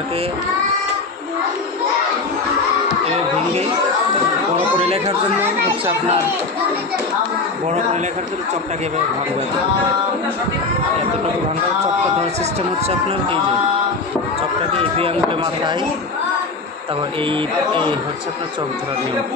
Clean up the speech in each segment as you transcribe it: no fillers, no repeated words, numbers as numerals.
চকটাকে ভেঙে বড় করে লেখার জন্য হচ্ছে আপনার চকটাকে এভাবে ভাঙবে। এতটুকু ভাঙার চকটা ধরার সিস্টেম হচ্ছে আপনার এই যে চকটাকে এই দুই আঙুলে মাথায়, তারপর এই হচ্ছে আপনার চক ধরার নিয়ম।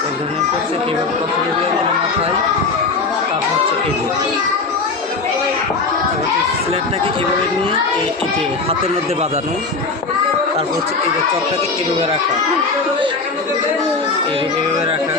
চক ধরার নিয়ম হচ্ছে এইভাবে প্রথমে দুই আঙুলে মাথায়, তারপর হচ্ছে এই যে স্লেটটাকে এভাবে নিয়ে এই যে হাতের মধ্যে বাঁধানো, তারপর হচ্ছে এই যে চকটাকে এভাবে রাখা, এভাবে রাখা,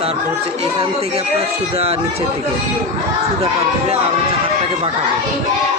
তারপর হচ্ছে এখান থেকে আপনার সুদা নিচের দিকে সুদা টানবে, আর হচ্ছে হাতটাকে বাঁকাবে,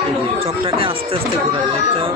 এই যে চকটাকে আস্তে আস্তে ঘোরাবে, চক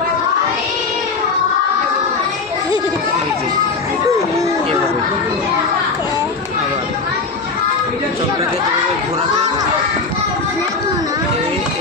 এই যে এভাবে, আবার চকটাকে এভাবে ঘোরাবে,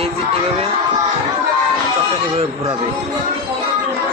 এই যে এভাবে চকটাকে এভাবে ঘোরাবে।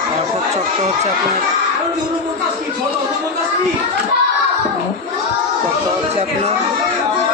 তারপর চকটা হচ্ছে আপনার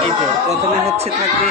এই যে প্রথমে হচ্ছে থাকবে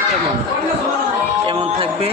এমন থাকবে,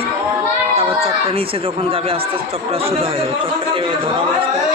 তারপর চকটা নিচে যখন যাবে আস্তে আস্তে চকটা সোজা হয়ে যাবে, চকটা এভাবে ধরা অবস্থায়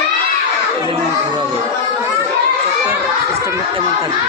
যেমন ঘোরাবে, চকটার সিস্টেমটা এমন থাকবে,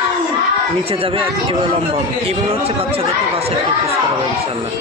নিচে যাবে আর এভাবে লম্বা হবে। এইভাবে হচ্ছে বাচ্চাদেরকে বাসায় প্র্যাকটিস করাবে ইনশাআল্লাহ।